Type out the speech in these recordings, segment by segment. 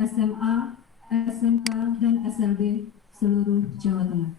SMA, SMK, dan SLB seluruh Jawa Tengah.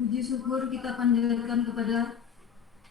Puji syukur kita panjatkan kepada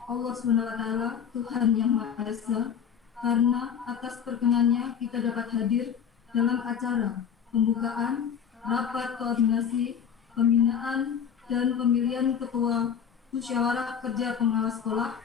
Allah SWT, Tuhan Yang Maha Esa, karena atas perkenannya kita dapat hadir dalam acara pembukaan rapat koordinasi pembinaan dan pemilihan ketua musyawarah kerja pengawas sekolah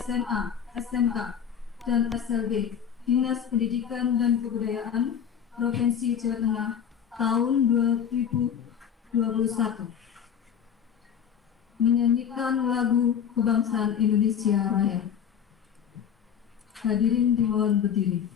SMA, SMK, dan SLB Dinas Pendidikan dan Kebudayaan Provinsi Jawa Tengah tahun 2021. Menyanyikan lagu kebangsaan Indonesia Raya. Hadirin dimohon berdiri.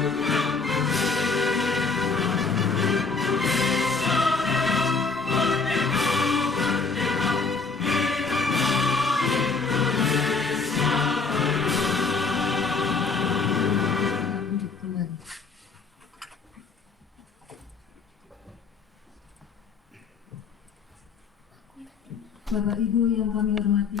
Bapak Ibu yang kami hormati,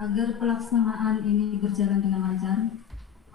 agar pelaksanaan ini berjalan dengan lancar,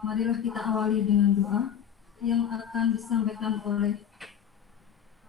marilah kita awali dengan doa yang akan disampaikan oleh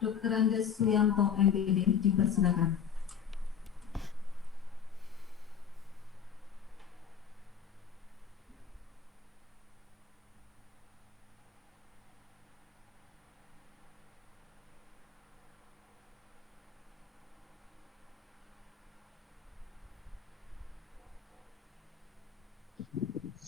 Dr. Andes Suyanto MPD. Dipersilakan.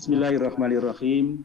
Bismillahirrahmanirrahim.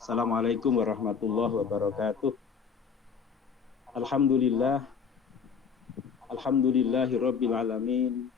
Assalamualaikum warahmatullahi wabarakatuh. Alhamdulillahirabbil alamin.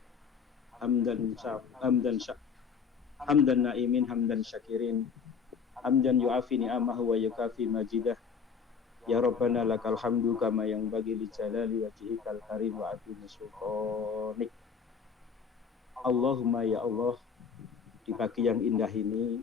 Hamdan naimin, hamdan syakirin. Hamdan yu'afi ni'amahu wa yukafi majidah. Ya Rabbana lakal hamdu kama yang bagi li jalali wajhikal karim wa azimi sultanik. Allahumma ya Allah, di pagi yang indah ini,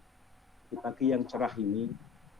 di pagi yang cerah ini,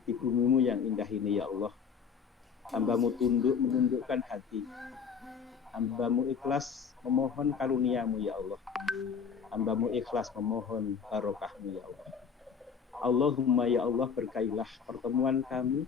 di bumimu yang indah ini ya Allah, hamba-Mu menundukkan hati, hamba-Mu ikhlas memohon karunia-Mu ya Allah, hamba-Mu ikhlas memohon barokah-Mu ya Allah. Allahumma ya Allah, berkailah pertemuan kami,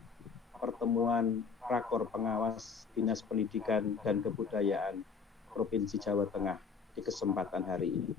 pertemuan rakor pengawas Dinas Pendidikan dan Kebudayaan Provinsi Jawa Tengah di kesempatan hari ini.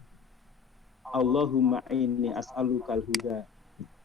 Allahumma inni as'alukal huda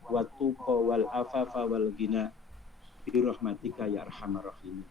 wa tuqa wal afafa wal ghina bi rahmatika ya arhamar rahimin.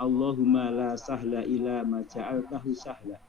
Allahumma la sahla ila ma ja'altahu sahla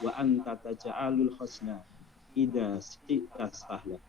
wa anta taj'alul husna idza syi'ta sahla.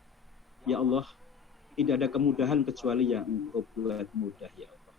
Ya Allah, tidak ada kemudahan kecuali yang Engkau buat mudah ya Allah.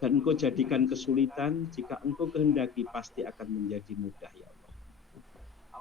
Dan Engkau jadikan kesulitan jika Engkau kehendaki pasti akan menjadi mudah ya Allah.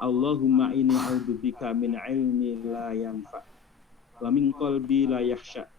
Allahumma inni a'udzubika min ilmi la yanfa wa min qalbi la yakhsha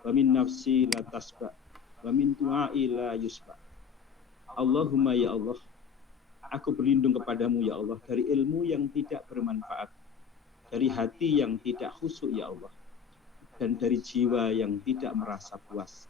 wa min nafsi la tasba wa min du'ai la yusba. Allahumma ya Allah, Aku berlindung kepadamu ya Allah dari ilmu yang tidak bermanfaat, dari hati yang tidak khusyuk ya Allah, dan dari jiwa yang tidak merasa puas,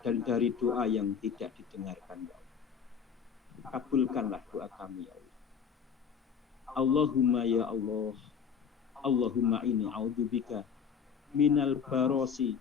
dan dari doa yang tidak didengarkan ya Allah. Kabulkanlah doa kami ya Allah. Allahumma ya Allah, Allahumma inni a'udzubika minal barosi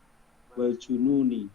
wal jununi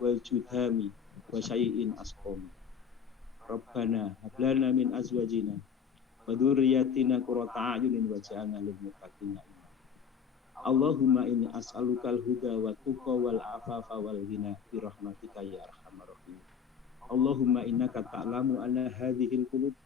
wal judhami wa syai'in asqami. Rabbana hablana min azwajina wa dzurriyyatina qurrata a'yunin waj'alna lil muttaqina imama. Allahumma inni as'alukal huda wa tuqa wal afafa wal ghina bi rahmatika ya arhamar rahimin. Allahumma innaka ta'lamu anna hadhil qulub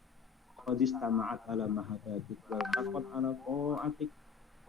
qad istama'at ala mahadatik wa taqat ala ta'atik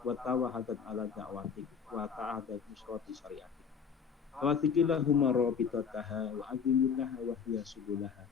wa tawahadat ala da'watik wa ta'adat nusrati syariatik. Wa tikillahumma rabitataha wa adimutaha wa hiya subulaha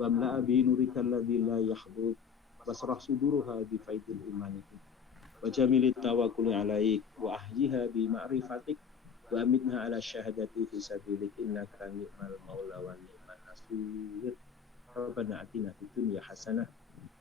wa amla'a bi nurika alladhi la yahdud wasrah suduruha bi faidil imanikum wa jamilit tawakkuli alaik wa ahyiha bi ma'rifatik wa amitna ala syahadati fi sabilik innaka ni'mal maula wa ni'man nasir. Rabbana atina fid dunya hasanah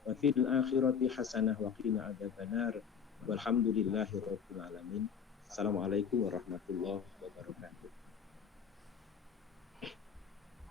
wa fil akhirati hasanah wa qina adzabannar walhamdulillahi rabbil alamin. Assalamualaikum warahmatullahi wabarakatuh.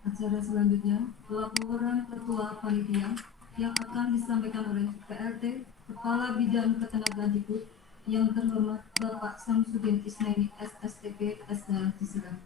Acara selanjutnya, laporan Ketua Panitia yang akan disampaikan oleh PLT Kepala Bidang Ketenagakerjaan yang terhormat Bapak Samsudin Isnaini SSTP SH disilakan.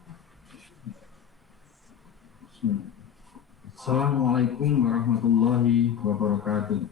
Assalamualaikum warahmatullahi wabarakatuh.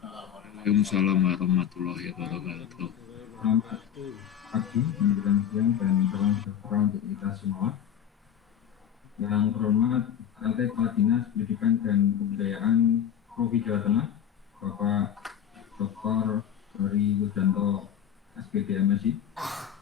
Waalaikumsalam warahmatullahi wabarakatuh. Selamat pagi, menjelang siang, dan salam sejahtera untuk kita semua. Yang terhormat PLT Kepala Dinas Pendidikan dan Kebudayaan Provinsi Jawa Tengah, Bapak Dr. Heri Wijanto SPD MSI.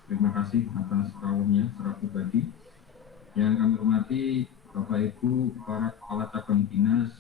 Terima kasih atas rawuhnya secara pribadi. Yang kami hormati Bapak Ibu para kepala cabang dinas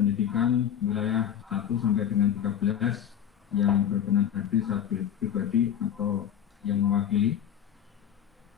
pendidikan wilayah 1 sampai dengan 13 yang berkenan hadir secara pribadi atau yang mewakili.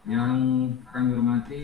Yang kami hormati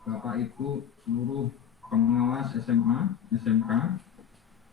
Bapak Ibu seluruh pengawas SMA, SMK,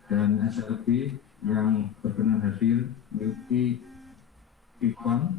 dan SLB yang berkenan hadir mengikuti PIKON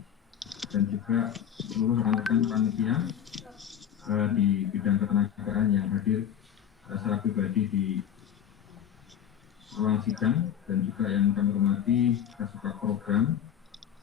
dan juga seluruh rekan-rekan panitia di bidang ketenagaan yang hadir secara pribadi di ruang sidang, dan juga yang kami hormati Kasubag Program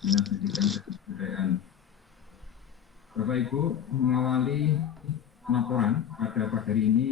Dinas Pendidikan dan Kebudayaan. Bapak Ibu, mengawali laporan pada pagi hari ini,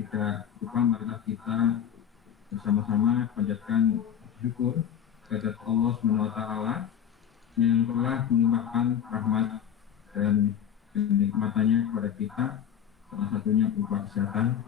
tidak lupa marilah kita bersama-sama panjatkan syukur kepada Allah SWT yang telah melimpahkan rahmat dan kenikmatannya kepada kita, salah satunya berupa kesehatan,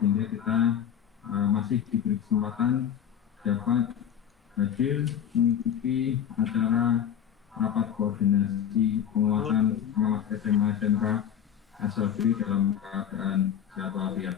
sehingga kita masih diberi kesempatan dapat hadir mengikuti acara rapat koordinasi penguatan pengawas SMA SMK SLB dalam keadaan sehat walafiat.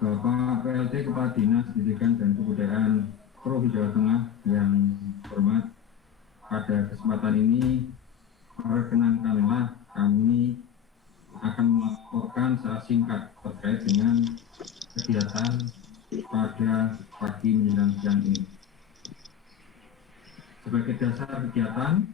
Bapak PLT Kepala Dinas Pendidikan dan Kebudayaan Provinsi Jawa Tengah yang hormat, pada kesempatan ini perkenankanlah kami akan melaporkan secara singkat terkait dengan kegiatan pada pagi menjelang siang ini. Sebagai dasar kegiatan,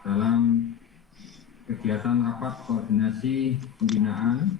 dalam kegiatan rapat koordinasi pembinaan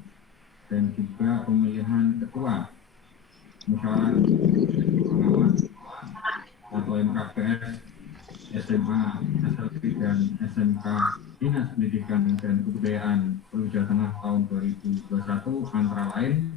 dan juga pemilihan ketua musyawarah pengawas atau MKPS SMA, SLB, dan SMK Dinas Pendidikan dan Kebudayaan Provinsi Jawa Tengah tahun 2021 antara lain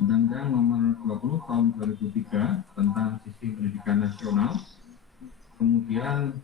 Undang-Undang Nomor 20 Tahun 2003 tentang Sistem Pendidikan Nasional, kemudian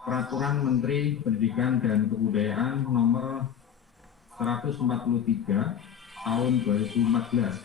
Peraturan Menteri Pendidikan dan Kebudayaan Nomor 143 Tahun 2014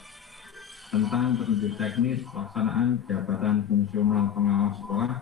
tentang petunjuk teknis pelaksanaan jabatan fungsional pengawas sekolah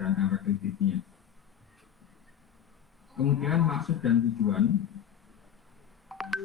dan angka kreditnya. Kemudian maksud dan tujuan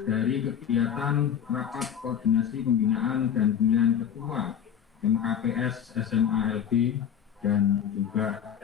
dari kegiatan rapat koordinasi pembinaan dan pemilihan ketua MKPS SMA LB dan juga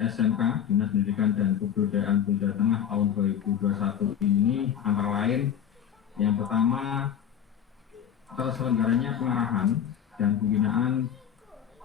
SMK Dinas Pendidikan dan Kebudayaan Jawa Tengah tahun 2021 ini antara lain yang pertama terselenggaranya pengarahan dan pembinaan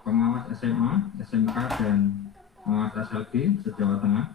pengawas SMA, SMK, dan pengawas SLB se-Jawa Tengah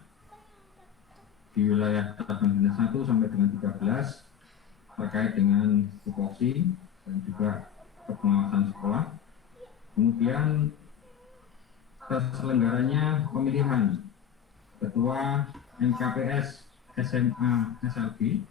di wilayah cabang dinas 1 sampai dengan 13 terkait dengan tupoksi dan juga kepengawasan sekolah. Kemudian terselenggaranya pemilihan ketua MKPS SMA SLB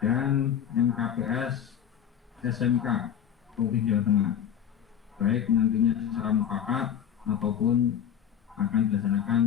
dan MKPS SMK Provinsi Jawa Tengah, baik nantinya secara mufakat ataupun akan dilaksanakan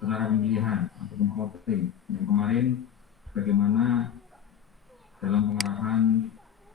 secara pemilihan ataupun voting. Yang kemarin bagaimana dalam pengarahan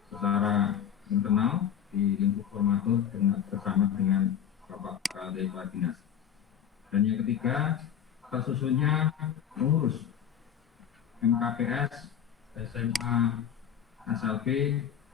secara internal di lingkup formatur bersama dengan Bapak KLT Kepala Dinas. Dan yang ketiga, tersusunnya pengurus MKPS SMA SLB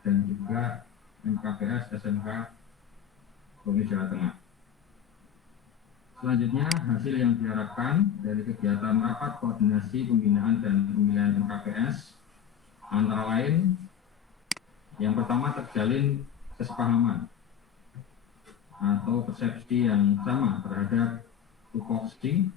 dan juga MKPS SMK Provinsi Jawa Tengah. Selanjutnya, hasil yang diharapkan dari kegiatan rapat koordinasi pembinaan dan pemilihan MKPS antara lain, yang pertama terjalin kesepahaman atau persepsi yang sama terhadap tupoksi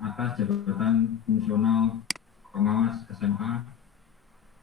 atas jabatan fungsional pengawas SMA,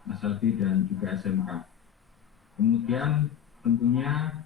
SLB dan juga SMK. Kemudian tentunya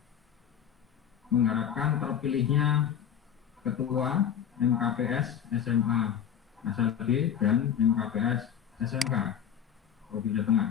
mengharapkan terpilihnya ketua MKPS SMA, SLB dan MKPS SMK Provinsi Jawa Tengah,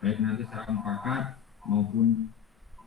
baik nanti secara mufakat maupun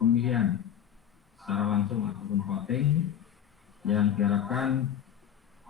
pemilihan secara langsung ataupun voting, yang diharapkan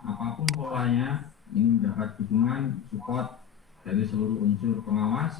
apapun polanya ini mendapat dukungan support dari seluruh unsur pengawas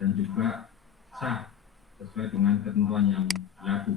dan juga sah sesuai dengan ketentuan yang berlaku.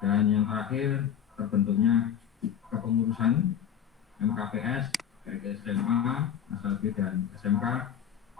Dan yang terakhir, terbentuknya kepengurusan MKPS baik SMA, SLB dan SMK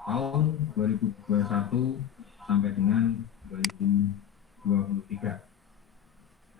tahun 2021 sampai dengan 2023.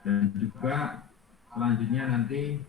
Dan juga selanjutnya nanti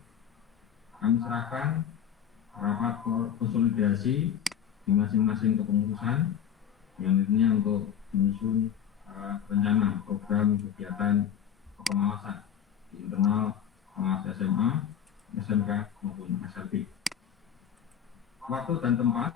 kami serahkan rapat konsolidasi di masing-masing kepengurusan yang intinya untuk menyusun rencana program kegiatan pengawasan di internal pengawas SMA, SMK maupun SLB. Waktu dan tempat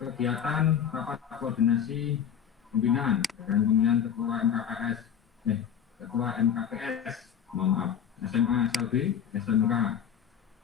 kegiatan rapat koordinasi pembinaan dan pemilihan ketua MKPS SMA, SLB, SMK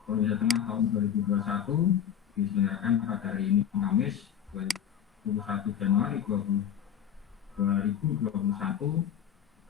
Provinsi Jawa Tengah tahun 2021 diselenggarakan pada hari ini Kamis 21 Januari 2021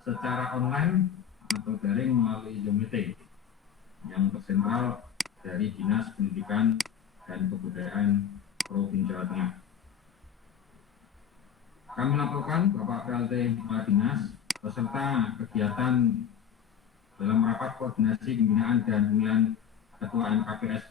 secara online atau daring melalui Zoom meeting yang tersentral dari Dinas Pendidikan dan Kebudayaan Provinsi Jawa Tengah. Kami laporkan Bapak PLT Kepala Dinas beserta kegiatan dalam rapat koordinasi pembinaan dan pemilihan ketua MKPS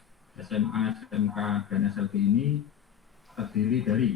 SMA, SMK dan SLB ini terdiri dari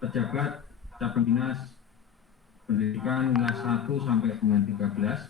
pejabat cabang dinas pendidikan kelas 1 sampai dengan 13,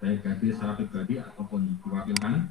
baik hadir secara pribadi ataupun diwakilkan,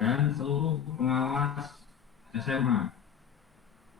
dan seluruh pengawas SMA,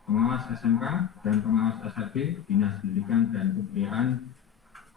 pengawas SMK dan pengawas SLB Dinas Pendidikan dan Kebudayaan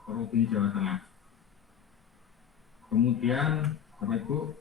Provinsi Jawa Tengah. Kemudian Bapak Ibu,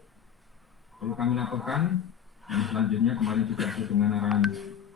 perlu kami laporkan yang selanjutnya kemarin juga dengan arahan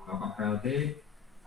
Bapak PLT,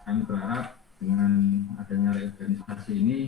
kami berharap dengan adanya reorganisasi ini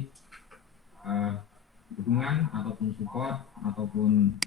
dukungan ataupun support ataupun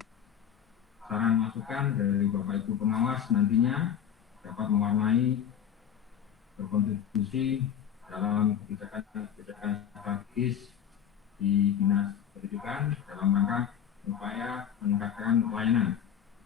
saran masukan dari Bapak Ibu pengawas nantinya dapat mewarnai berkontribusi dalam kebijakan strategis di Dinas Pendidikan dalam rangka upaya meningkatkan pelayanan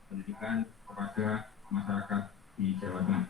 pendidikan kepada masyarakat di Jawa Tengah.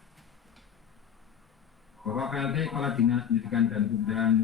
Bapak PLT Kepala Dinas Pendidikan dan Kebudayaan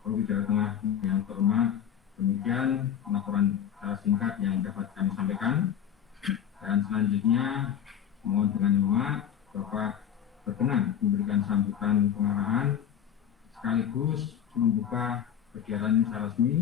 Provinsi Jawa Tengah yang terhormat, demikian laporan secara singkat yang dapat kami sampaikan. Dan selanjutnya mohon dengan hormat Bapak berkenan memberikan sambutan pengarahan sekaligus membuka kegiatan ini secara resmi,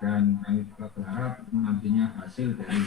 dan kami juga berharap nantinya hasil dari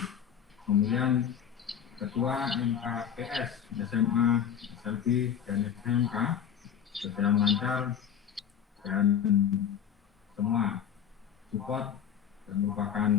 pemilihan ketua MKPS SMA, SLB dan SMK berjalan lancar dan semua support dan merupakan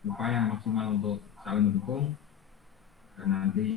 upaya maksimal untuk saling mendukung dan nanti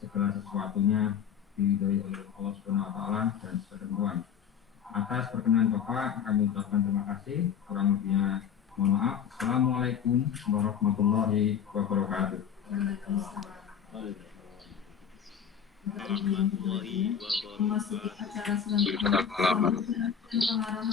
segala sesuatunya diridhoi oleh Allah Subhanahu wa taala dan ketentuan. Atas perkenan Bapak kami ucapkan terima kasih. Kurang lebihnya mohon maaf. Assalamualaikum warahmatullahi wabarakatuh. Memasuki acara selanjutnya pengarahan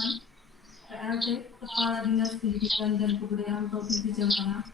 PLT Kepala Dinas Pendidikan dan Kebudayaan Provinsi Jawa Tengah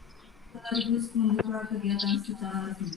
sekaligus membuka kegiatan secara resmi.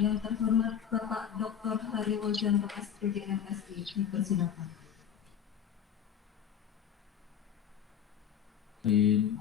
Yang terhormat Bapak Dr. Hari Woljanto SPD MSI, dipersilakan.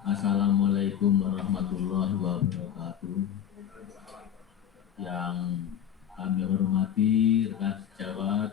Assalamualaikum warahmatullahi wabarakatuh. Yang kami hormati rekan sejawat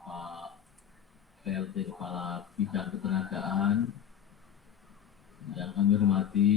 Pak PLT Kepala Bidang Ketenagaan, yang kami hormati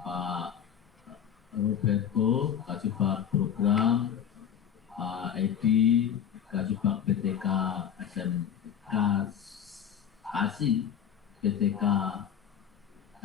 Pak Roberto, Kasubag Program, Pak Edi, Kasubag BTK SMK ASI, BTK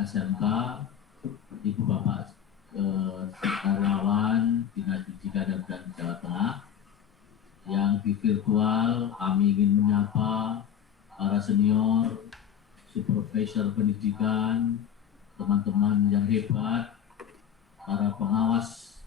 SMK, Ibu Bapak karyawan Dinas Pendidikan dan Kebudayaan Jawa Tengah. Yang di virtual kami ingin menyapa para senior, supervisor pendidikan, teman-teman yang hebat, para pengawas,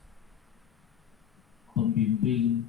pembimbing,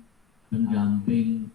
pendamping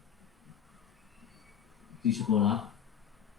di sekolah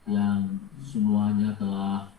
yang semuanya telah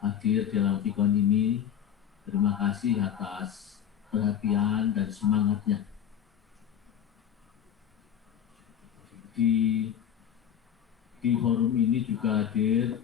hadir dalam Vikon ini. Terima kasih atas perhatian dan semangatnya. Di forum ini juga hadir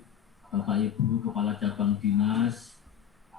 Bapak Ibu Kepala Cabang Dinas,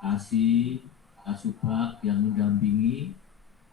ASI, Kasubag yang mendampingi.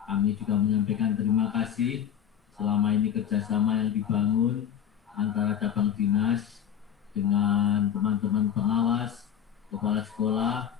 Kami juga menyampaikan terima kasih selama ini kerjasama yang dibangun antara cabang dinas dengan teman-teman pengawas, kepala sekolah,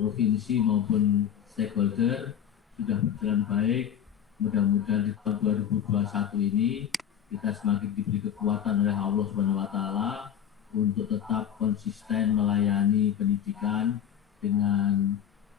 provinsi maupun stakeholder sudah berjalan baik. Mudah-mudahan di tahun 2021 ini kita semakin diberi kekuatan oleh Allah Subhanahu wa taala untuk tetap konsisten melayani pendidikan dengan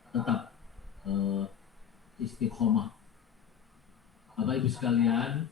tetap istiqomah. Bapak Ibu sekalian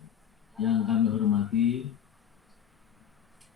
yang kami hormati,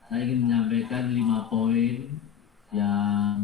saya ingin menyampaikan 5 poin yang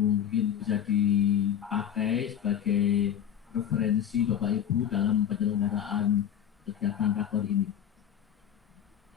mungkin bisa dipakai sebagai referensi Bapak Ibu dalam penyelenggaraan kegiatan rakor ini.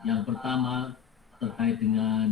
Yang pertama terkait dengan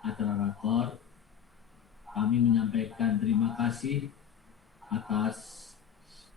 acara rakor, kami menyampaikan terima kasih atas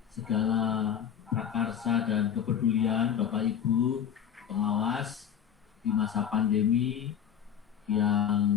segala prakarsa dan kepedulian Bapak Ibu pengawas di masa pandemi yang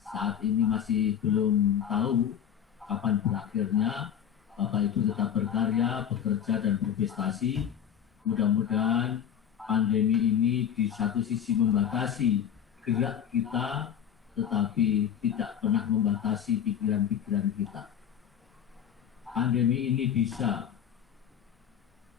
saat ini masih belum tahu kapan berakhirnya. Bapak Ibu tetap berkarya, bekerja dan berprestasi. Mudah-mudahan pandemi ini di satu sisi membatasi gerak kita, tetapi tidak pernah membatasi pikiran-pikiran kita. Pandemi ini bisa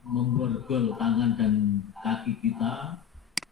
memborgol tangan dan kaki kita,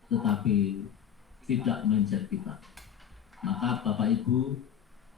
tetapi tidak mindset kita. Maka Bapak Ibu,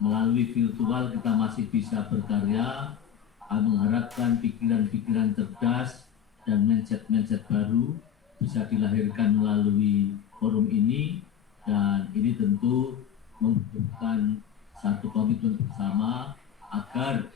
melalui virtual kita masih bisa berkarya. Kami mengharapkan pikiran-pikiran cerdas dan mindset-mindset baru bisa dilahirkan melalui forum ini, dan ini tentu membutuhkan satu komitmen bersama agar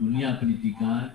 dunia pendidikan,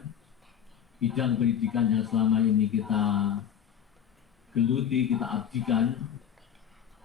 bidang pendidikan yang selama ini kita geluti, kita abdikan,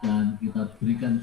dan kita berikan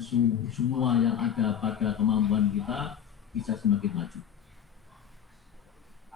semua yang ada pada kemampuan kita bisa semakin maju.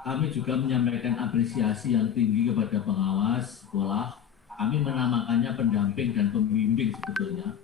Kami juga menyampaikan apresiasi yang tinggi kepada pengawas sekolah. Kami menamakannya pendamping dan pembimbing sebetulnya.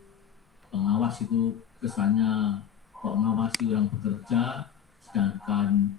Pengawas itu kesannya kok mengawasi orang bekerja, sedangkan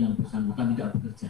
yang bersangkutan tidak bekerja.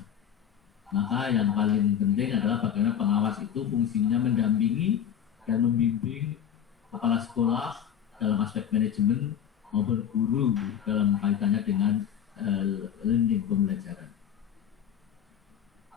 Maka yang paling penting adalah bagaimana pengawas itu fungsinya mendampingi dan membimbing kepala sekolah dalam aspek manajemen maupun guru dalam kaitannya dengan learning pembelajaran.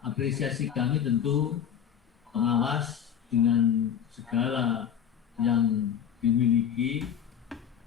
Apresiasi kami tentu pengawas dengan segala yang dimiliki,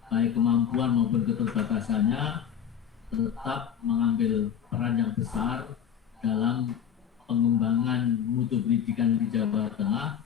baik kemampuan maupun keterbatasannya, tetap mengambil peran yang besar dalam pengembangan mutu pendidikan di Jawa Tengah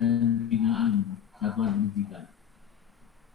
dan binaan satuan pendidikan.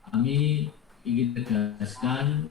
Kami ingin tegaskan,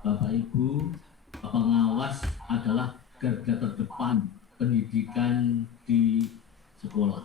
Bapak Ibu, pengawas adalah garda terdepan pendidikan di sekolah.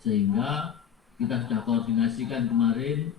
Sehingga kita sudah koordinasikan kemarin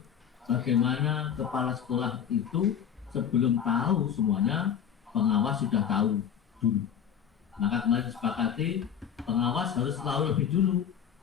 bagaimana kepala sekolah itu sebelum tahu semuanya, pengawas sudah tahu dulu. Maka kemarin disepakati pengawas harus tahu lebih dulu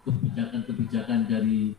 kebijakan-kebijakan dari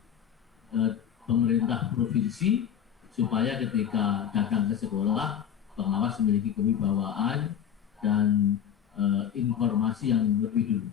pemerintah provinsi, supaya ketika datang ke sekolah, pengawas memiliki kewibawaan dan informasi yang lebih dulu.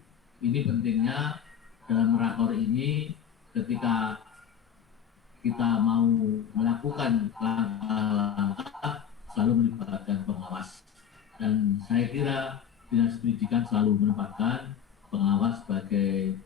Ini pentingnya dalam rakor ini, ketika kita mau melakukan langkah-langkah selalu melibatkan pengawas. Dan saya kira Dinas Pendidikan selalu menempatkan pengawas sebagai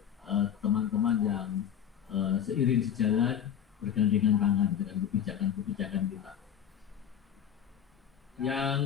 teman-teman yang seiring sejalan, bergandengan tangan dengan kebijakan-kebijakan kita. Yang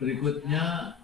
berikutnya,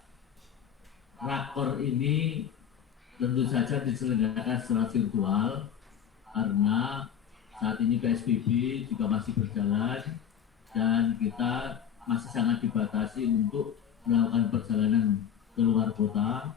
rakor ini tentu saja diselenggarakan secara virtual karena saat ini PSBB juga masih berjalan dan kita masih sangat dibatasi untuk melakukan perjalanan ke luar kota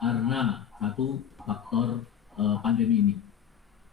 karena satu faktor pandemi ini.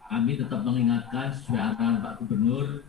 Kami tetap mengingatkan sesuai arahan Pak Gubernur,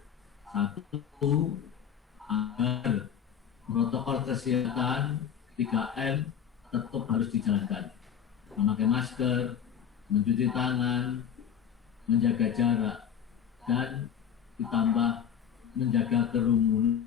satu, agar protokol kesehatan 3M tetap harus dijalankan. Memakai masker, mencuci tangan, menjaga jarak, dan ditambah menjaga kerumunan,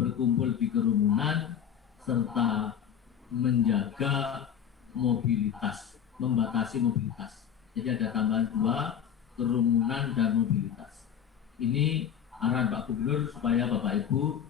berkumpul di kerumunan, serta menjaga mobilitas, membatasi mobilitas. Jadi ada tambahan 2, kerumunan dan mobilitas. Ini arahan Pak Gubernur supaya Bapak Ibu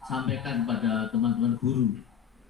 sampaikan pada teman-teman guru,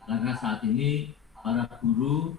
karena saat ini para guru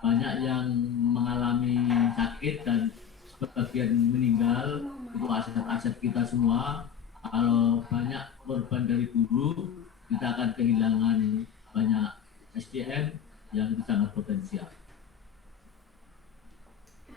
banyak yang mengalami sakit dan sebagian meninggal. Itu aset-aset kita semua. Kalau banyak korban dari guru, kita akan kehilangan banyak SDM yang sangat potensial.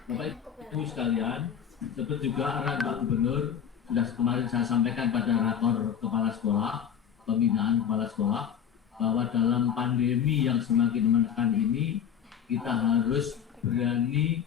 Bapak Ibu sekalian, seperti juga arahan Pak Gubernur sudah kemarin saya sampaikan pada rakor kepala sekolah, pembinaan kepala sekolah, bahwa dalam pandemi yang semakin menekan ini, kita harus berani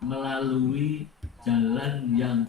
melalui jalan yang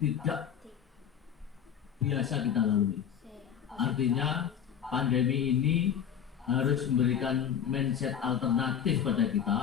tidak biasa kita lalui. Artinya pandemi ini harus memberikan mindset alternatif pada kita,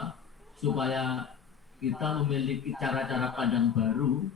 supaya kita memiliki cara-cara pandang baru,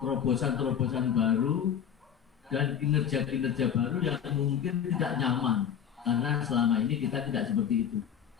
terobosan-terobosan baru, dan kinerja-kinerja baru yang mungkin tidak nyaman, karena selama ini kita tidak seperti itu.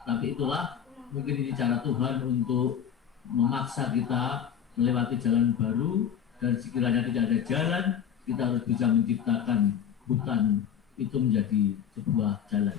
Tapi itulah mungkin ini cara Tuhan untuk memaksa kita melewati jalan baru, dan sekiranya tidak ada jalan, kita harus bisa menciptakan hutan itu menjadi sebuah jalan.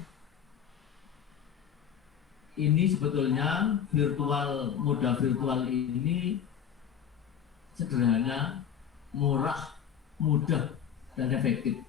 Ini sebetulnya moda virtual ini sederhana, murah, mudah, dan efektif.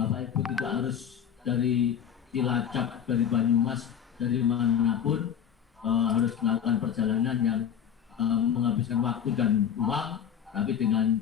Bapak Ibu tidak harus dari Cilacap, dari Banyumas, dari manapun harus melakukan perjalanan yang menghabiskan waktu dan uang, tapi dengan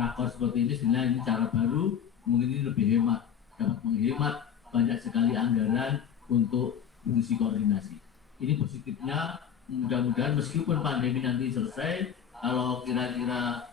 rakor seperti ini sebenarnya ini cara baru, mungkin ini lebih hemat, dapat menghemat banyak sekali anggaran untuk fungsi koordinasi. Ini positifnya, mudah-mudahan meskipun pandemi nanti selesai, kalau kira-kira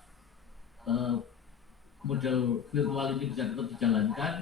model virtual ini bisa tetap dijalankan,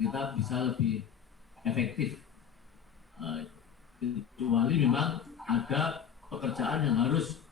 kita bisa lebih efektif. Kecuali memang ada pekerjaan yang harus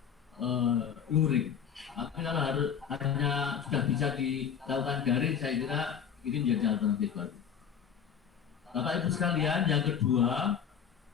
luring. Tapi kalau hanya sudah bisa dilakukan daring, saya kira ini menjadi alternatif baru. Bapak Ibu sekalian, yang kedua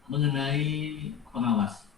mengenai pengawas.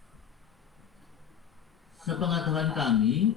Sepengetahuan kami,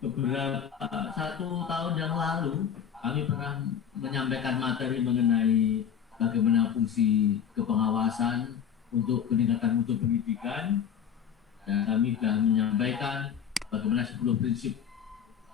beberapa 1 tahun yang lalu kami pernah menyampaikan materi mengenai bagaimana fungsi kepengawasan untuk peningkatan mutu pendidikan, dan kami sudah menyampaikan bagaimana 10 prinsip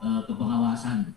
kepengawasan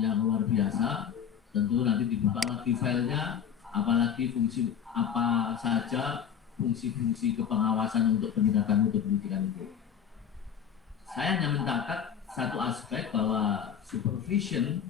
yang luar biasa. Tentu nanti dibuka lagi filenya, apalagi fungsi apa saja fungsi-fungsi kepengawasan untuk peningkatan mutu pendidikan itu. Saya hanya mencatat satu aspek bahwa supervision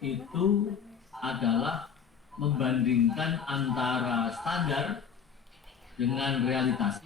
itu adalah membandingkan antara standar dengan realitas.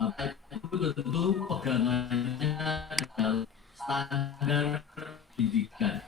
Maka itu tentu pegangannya adalah standar pendidikan.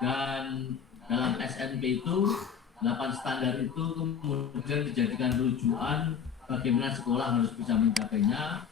Dan dalam SNP itu 8 standar itu kemudian dijadikan rujukan bagaimana sekolah harus bisa mencapainya,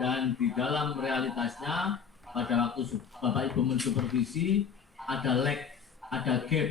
dan di dalam realitasnya pada waktu Bapak Ibu mensupervisi ada lag, ada gap,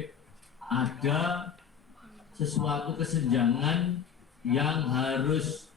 ada sesuatu kesenjangan yang harus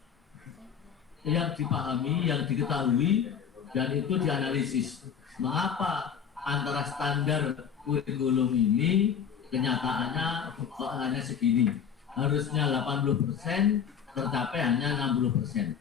dipahami, yang diketahui, dan itu dianalisis. Mengapa antara standar kurikulum ini kenyataannya kok hanya segini? Harusnya 80%, tercapai hanya 60%.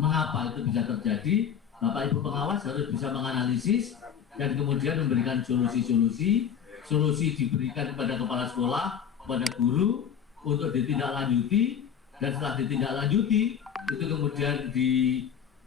Mengapa itu bisa terjadi? Bapak Ibu pengawas harus bisa menganalisis dan kemudian memberikan solusi-solusi. Solusi diberikan kepada kepala sekolah, kepada guru untuk ditindaklanjuti, dan setelah ditindaklanjuti itu kemudian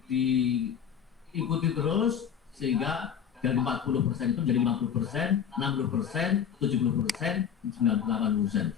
diikuti terus sehingga dari 40% itu menjadi 50%, 60%, 70%, 98%.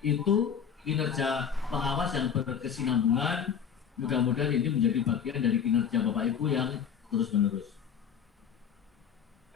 Itu kinerja pengawas yang berkesinambungan. Mudah-mudahan ini menjadi bagian dari kinerja Bapak Ibu yang terus-menerus.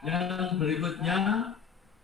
Yang berikutnya,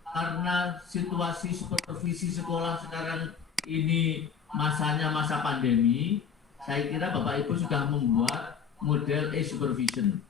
karena situasi supervisi sekolah sekarang ini masanya masa pandemi, saya kira Bapak Ibu sudah membuat model e-supervision.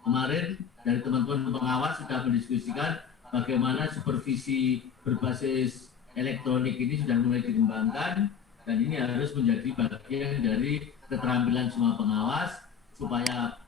Kemarin dari teman-teman pengawas sudah mendiskusikan bagaimana supervisi berbasis elektronik ini sudah mulai dikembangkan, dan ini harus menjadi bagian dari keterampilan semua pengawas supaya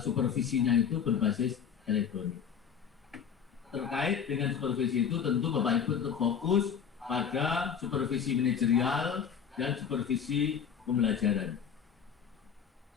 supervisinya itu berbasis elektronik. Terkait dengan supervisi itu tentu Bapak Ibu terfokus pada supervisi manajerial dan supervisi pembelajaran.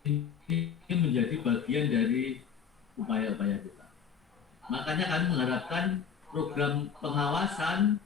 Ini menjadi bagian dari upaya-upaya kita. Makanya kami mengharapkan program pengawasan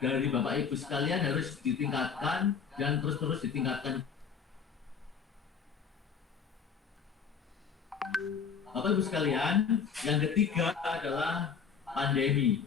dari Bapak Ibu sekalian harus ditingkatkan dan terus-terus ditingkatkan. Bapak Ibu sekalian, yang ketiga adalah pandemi.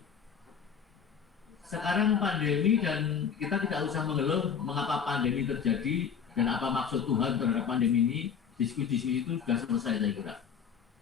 Sekarang pandemi, dan kita tidak usah mengeluh mengapa pandemi terjadi dan apa maksud Tuhan terhadap pandemi ini. Diskusi itu sudah selesai saya kira.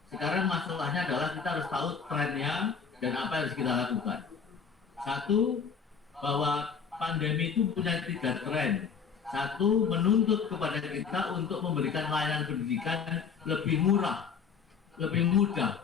Sekarang masalahnya adalah kita harus tahu trennya dan apa yang harus kita lakukan. Satu, bahwa pandemi itu punya 3 tren. Satu, menuntut kepada kita untuk memberikan layanan pendidikan lebih murah, lebih mudah.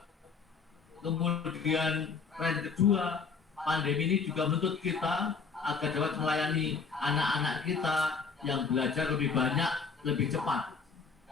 Kemudian tren kedua, pandemi ini juga menuntut kita agar dapat melayani anak-anak kita yang belajar lebih banyak, lebih cepat.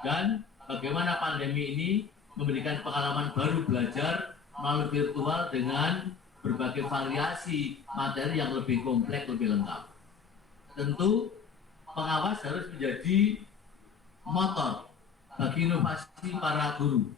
Dan bagaimana pandemi ini memberikan pengalaman baru belajar melalui virtual dengan berbagai variasi materi yang lebih kompleks, lebih lengkap. Tentu pengawas harus menjadi motor bagi inovasi para guru.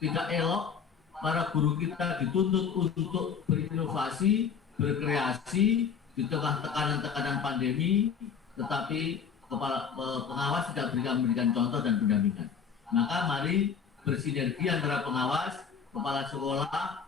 Tidak elok para guru kita dituntut untuk berinovasi, berkreasi di tengah tekanan-tekanan pandemi, tetapi pengawas tidak memberikan contoh dan pendampingan. Maka mari bersinergi antara pengawas, kepala sekolah,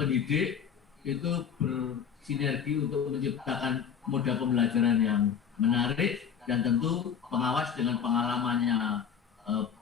pendidik, itu bersinergi untuk menciptakan moda pembelajaran yang menarik, dan tentu pengawas dengan pengalamannya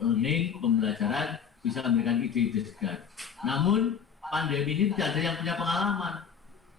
learning, pembelajaran, bisa memberikan ide-ide segar. Namun pandemi ini tidak ada yang punya pengalaman.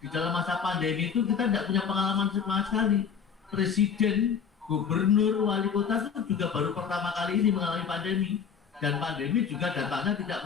Di dalam masa pandemi itu kita tidak punya pengalaman sama sekali. Presiden, gubernur, wali kota itu juga baru pertama kali ini mengalami pandemi, dan pandemi juga datangnya tidak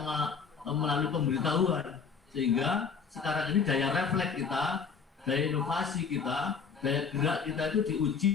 melalui pemberitahuan, sehingga sekarang ini daya refleks kita, daya inovasi kita, daya gerak kita itu diuji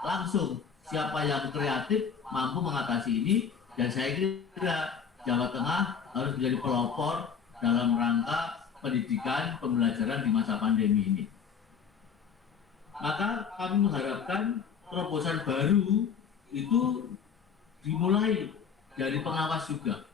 langsung. Siapa yang kreatif mampu mengatasi ini, dan saya kira Jawa Tengah harus menjadi pelopor dalam rangka pendidikan pembelajaran di masa pandemi ini. Maka kami mengharapkan terobosan baru itu dimulai dari pengawas juga,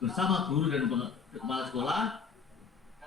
bersama guru dan kepala sekolah,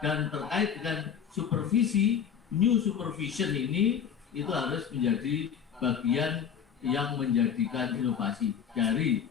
dan terkait dengan supervisi, new supervision ini itu harus menjadi bagian yang menjadikan inovasi dari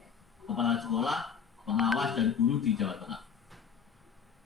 kepala sekolah, pengawas, dan guru di Jawa Tengah.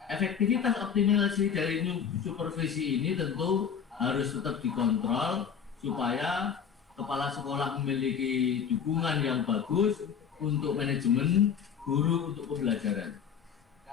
Efektivitas optimalisasi dari new supervisi ini tentu harus tetap dikontrol supaya kepala sekolah memiliki dukungan yang bagus untuk manajemen, guru untuk pembelajaran.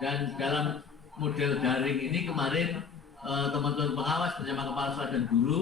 Dan dalam model daring ini kemarin teman-teman pengawas bersama kepala sekolah dan guru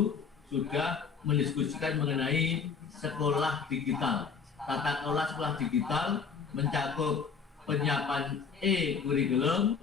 sudah mendiskusikan mengenai sekolah digital. Tata kelola sekolah digital mencakup penyiapan e-kurikulum,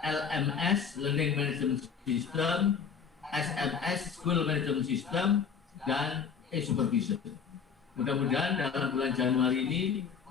LMS, Learning Management System, SMS, School Management System, dan e-supervision. Mudah-mudahan dalam bulan Januari ini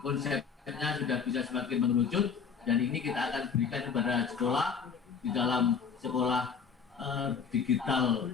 konsepnya sudah bisa semakin mengerucut, dan ini kita akan berikan kepada sekolah di dalam sekolah digital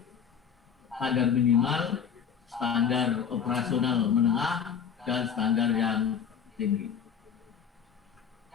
standar minimal, standar operasional menengah, dan standar yang tinggi.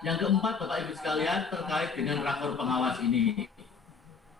Yang keempat, Bapak Ibu sekalian, terkait dengan rakor pengawas ini.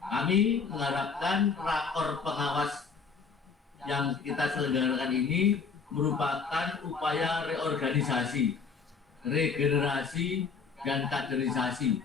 Kami mengharapkan rakor pengawas yang kita selenggarakan ini merupakan upaya reorganisasi, regenerasi, dan kaderisasi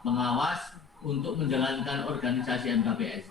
pengawas untuk menjalankan organisasi MKPS.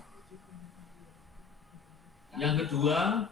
Yang kedua,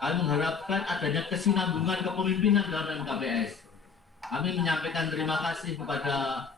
kami mengharapkan adanya kesinambungan kepemimpinan dalam MKPS. Kami menyampaikan terima kasih kepada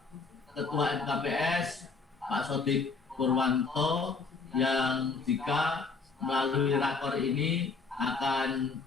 Ketua MKPS, Pak Sodik Purwanto, yang jika melalui rakor ini akan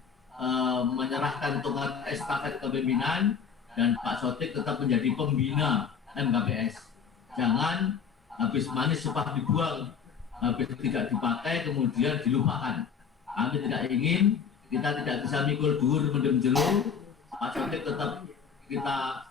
menyerahkan tongkat estafet kepemimpinan, dan Pak Sodik tetap menjadi pembina MKPS. Jangan habis manis sepah dibuang, habis tidak dipakai kemudian dilupakan. Kami tidak ingin, kita tidak bisa mikul dhuwur mendem jero. Pak Sodik tetap kita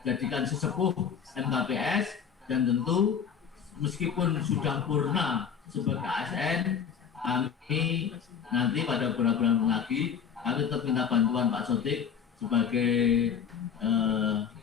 jadikan sesepuh MKPS, dan tentu meskipun sudah purna sebagai ASN, kami nanti pada beberapa bulan lagi kami tetap minta bantuan Pak Sodik sebagai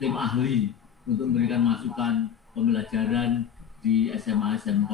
tim ahli untuk memberikan masukan pembelajaran di SMA, SMK,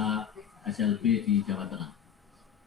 SLB di Jawa Tengah.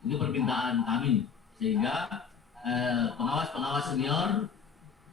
Ini permintaan kami, sehingga pengawas-pengawas senior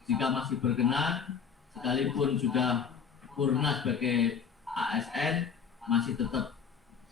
jika masih berkenan, sekalipun sudah purna sebagai ASN, masih tetap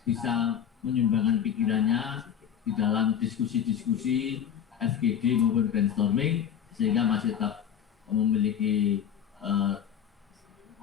bisa menyumbangkan pikirannya di dalam diskusi-diskusi FGD maupun brainstorming, sehingga masih tetap memiliki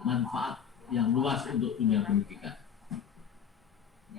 manfaat yang luas untuk dunia pendidikan.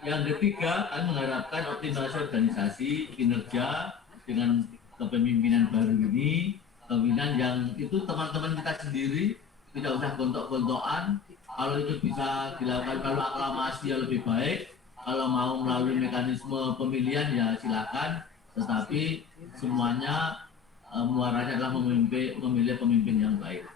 Yang ketiga, kami mengharapkan optimalisasi organisasi kinerja dengan kepemimpinan baru ini, kepemimpinan yang itu teman-teman kita sendiri tidak usah gontok-gontokan. Kalau itu bisa dilakukan, kalau aklamasi ya lebih baik, kalau mau melalui mekanisme pemilihan ya silakan, tetapi semuanya muaranya adalah memilih pemimpin yang baik.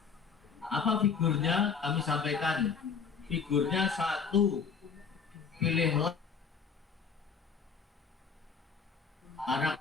Apa figurnya? Kami sampaikan figurnya satu, pilihlah karena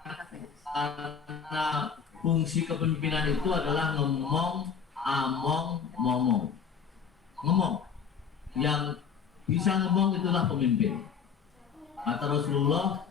fungsi kepemimpinan itu adalah ngomong, among, ngomong. Ngomong, yang bisa ngomong itulah pemimpin. Kata Rasulullah,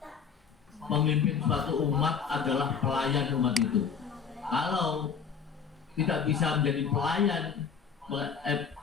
pemimpin suatu umat adalah pelayan umat itu. Kalau tidak bisa menjadi pelayan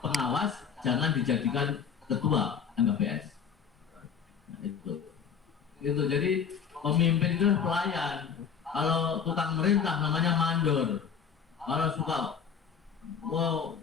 pengawas, jangan dijadikan ketua MKPS. Nah, itu jadi pemimpin itu pelayan. Kalau tukang merintah namanya mandor. Kalau suka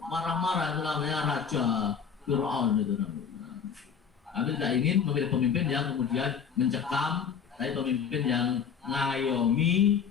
marah-marah itu namanya raja Fir'aun itu namanya. Kami tidak ingin memilih pemimpin yang kemudian mencekam, tapi pemimpin yang ngayomi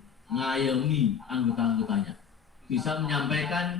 anggota-anggotanya, bisa menyampaikan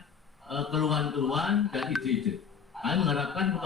keluhan-keluhan dan ide-ide. Kami mengharapkan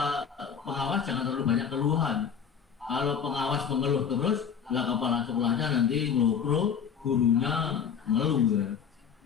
pengawas jangan terlalu banyak keluhan. Kalau pengawas mengeluh terus, lah kepala sekolahnya nanti ngeluh, gurunya ngeluh. Ya.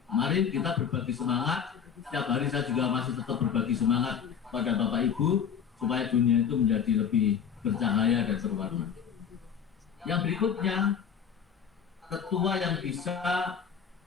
Mari kita berbagi semangat. Setiap hari saya juga masih tetap berbagi semangat pada Bapak Ibu supaya dunia itu menjadi lebih bercahaya dan berwarna. Yang berikutnya, ketua yang bisa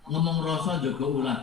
ngomong rasa jaga ulat.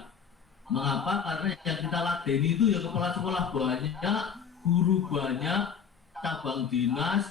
Mengapa? Karena yang kita ladeni itu ya kepala sekolah banyak, guru banyak, cabang dinas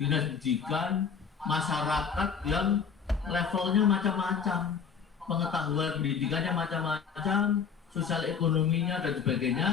pendidikan, masyarakat yang levelnya macam-macam, pengetahuan pendidikannya macam-macam, sosial ekonominya dan sebagainya.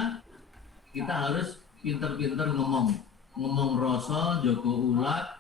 Kita harus pinter-pinter ngomong rasa, joko ulat,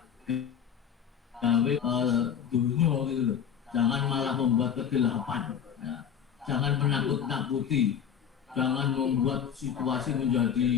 gawe dunia gitu loh. Jangan malah membuat kegelapan, ya. Jangan menakut-nakuti, jangan membuat situasi menjadi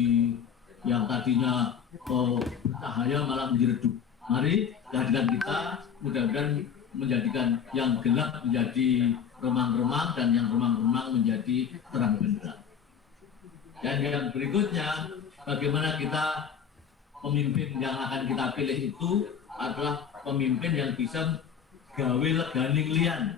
yang tadinya bercahaya malah menjadi redup. Mari kehadiran kita mudah-mudahan menjadikan yang gelap menjadi remang-remang dan yang remang-remang menjadi terang benderang. Dan yang berikutnya, bagaimana kita pemimpin yang akan kita pilih itu adalah pemimpin yang bisa gawe legani liyan,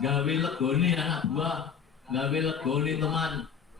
gawe legani anak buah, gawe legani teman,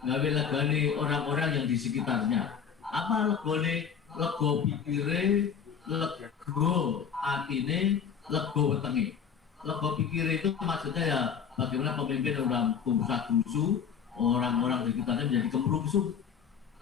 gawe legani orang-orang yang di sekitarnya. Apa legane? Lego pikire, lego atine, lego wetenge. Lego pikire itu maksudnya ya bagaimana pemimpin orang kusa-kusu, orang-orang di sekitarnya menjadi kemerungsung.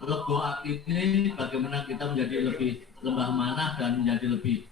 Lego atine bagaimana kita menjadi lebih lembah manah dan menjadi lebih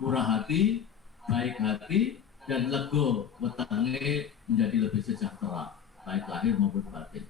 murah hati, baik hati, dan lego wetenge menjadi lebih sejahtera, baik lahir maupun batin.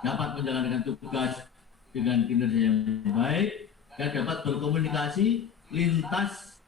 Dapat menjalankan tugas dengan kinerja yang baik dan dapat berkomunikasi lintas,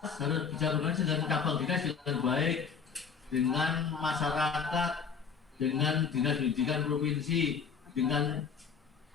harus bicara dengan cabang dinas dengan baik, dengan masyarakat, dengan dinas pendidikan provinsi, dengan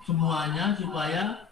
semuanya supaya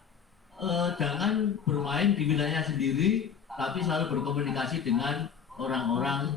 jangan bermain di wilayah sendiri, tapi selalu berkomunikasi dengan orang-orang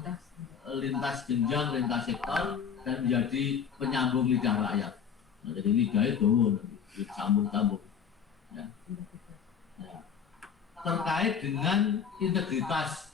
lintas jenjang, lintas sektor, dan menjadi penyambung lidah rakyat. Nah, jadi lidah itu sambung-sambung. Ya. Ya. Terkait dengan integritas,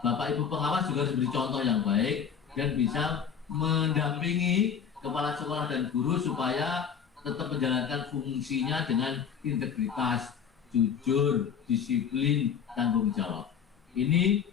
Bapak Ibu pengawas juga harus beri contoh yang baik dan bisa mendampingi kepala sekolah dan guru supaya tetap menjalankan fungsinya dengan integritas, jujur, disiplin, tanggung jawab. Ini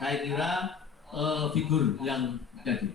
saya kira figur yang jadi.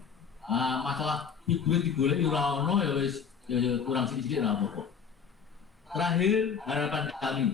Masalah figur digoleki ora ono ya wis ya kurang sedikit lah pokok. Terakhir, harapan kami,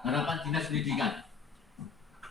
harapan dinas pendidikan.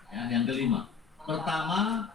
Ya, yang kelima. Pertama,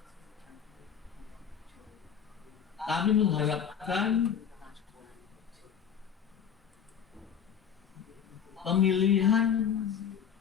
kami mengharapkan pemilihan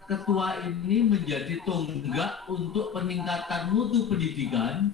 ketua ini menjadi tonggak untuk peningkatan mutu pendidikan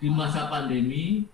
di masa pandemi,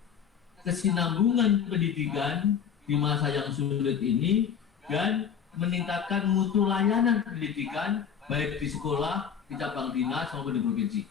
kesinambungan pendidikan di masa yang sulit ini, dan meningkatkan mutu layanan pendidikan baik di sekolah, di cabang dinas maupun di provinsi.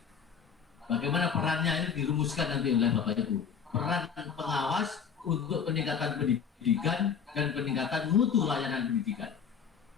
Bagaimana perannya ini dirumuskan nanti oleh Bapak Ibu. Peran pengawas untuk peningkatan pendidikan dan peningkatan mutu layanan pendidikan.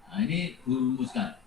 Nah, ini dirumuskan.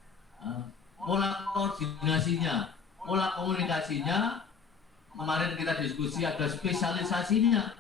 Pola koordinasinya, pola komunikasinya, kemarin kita diskusi ada spesialisasinya,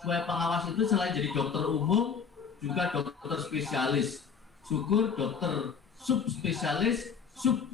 supaya pengawas itu selain jadi dokter umum, juga dokter spesialis, syukur dokter subspesialis,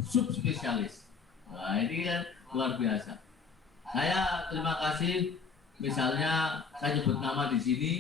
subspesialis. Nah, ini kan luar biasa. Saya terima kasih, misalnya saya nyebut nama di sini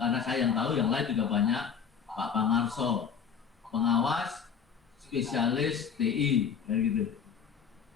karena saya yang tahu, yang lain juga banyak. Pak Pangarso, pengawas spesialis TI, kayak gitu.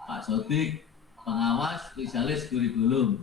Pak Sodik, pengawas spesialis kurikulum.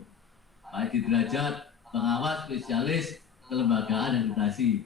Pak Edi Derajat, pengawas spesialis kelembagaan dan edukasi.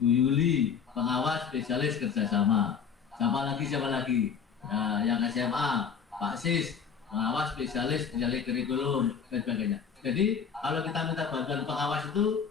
Bu Yuli, pengawas spesialis kerjasama. Siapa lagi? Nah, yang SMA, Pak Sis, pengawas spesialis kurikulum dan sebagainya. Jadi kalau kita minta bantuan pengawas itu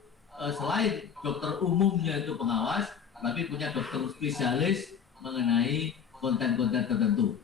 selain dokter umumnya itu pengawas, tapi punya dokter spesialis mengenai konten-konten tertentu.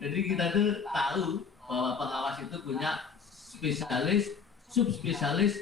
Jadi kita tuh tahu bahwa pengawas itu punya spesialis, subspesialis,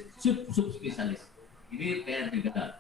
subspesialis. Ini PR juga.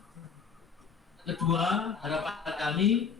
Kedua, harapan kami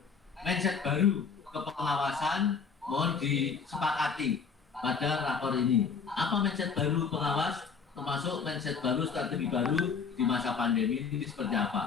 mindset baru kepengawasan mohon disepakati pada rakor ini. Apa mindset baru pengawas? Termasuk mindset baru, strategi baru di masa pandemi ini seperti apa?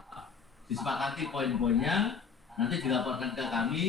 Disepakati poin-poinnya nanti dilaporkan ke kami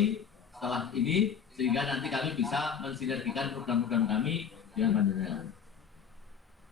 setelah ini, sehingga nanti kami bisa mensinergikan program-program kami dengan Panjenengan.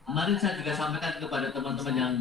Kemarin saya juga sampaikan kepada teman-teman yang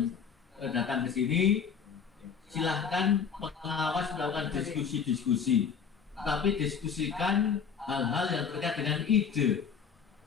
datang ke sini, silahkan pengawas melakukan diskusi-diskusi, tapi diskusikan hal-hal yang terkait dengan ide.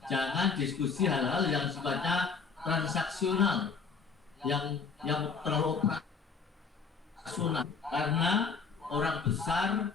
Jangan diskusi hal-hal yang sifatnya transaksional, yang terlalu operasional. Karena orang besar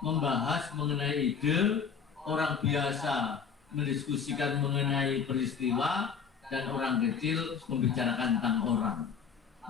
membahas mengenai ide, orang biasa mendiskusikan mengenai peristiwa, dan orang kecil membicarakan tentang orang.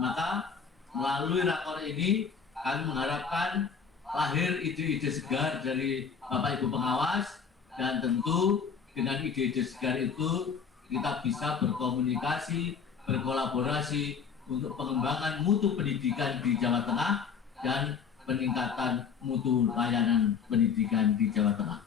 Maka melalui rakor ini kami mengharapkan lahir ide-ide segar dari Bapak Ibu pengawas, dan tentu dengan ide-ide segar itu kita bisa berkomunikasi, berkolaborasi untuk pengembangan mutu pendidikan di Jawa Tengah dan peningkatan mutu layanan pendidikan di Jawa Tengah.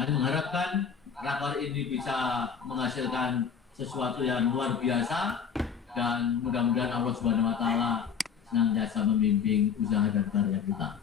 Kami mengharapkan rakor ini bisa menghasilkan sesuatu yang luar biasa, dan mudah-mudahan Allah Subhanahu wa Ta'ala senantiasa membimbing usaha dan karya kita.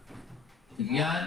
Sekian,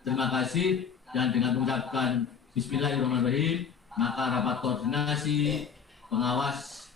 terima kasih, dan dengan mengucapkan Bismillahirrahmanirrahim, maka rapat koordinasi pengawas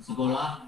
sekolah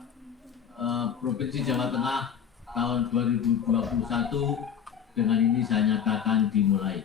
Provinsi Jawa Tengah tahun 2021 dengan ini saya nyatakan dimulai.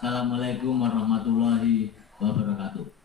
Assalamualaikum warahmatullahi wabarakatuh.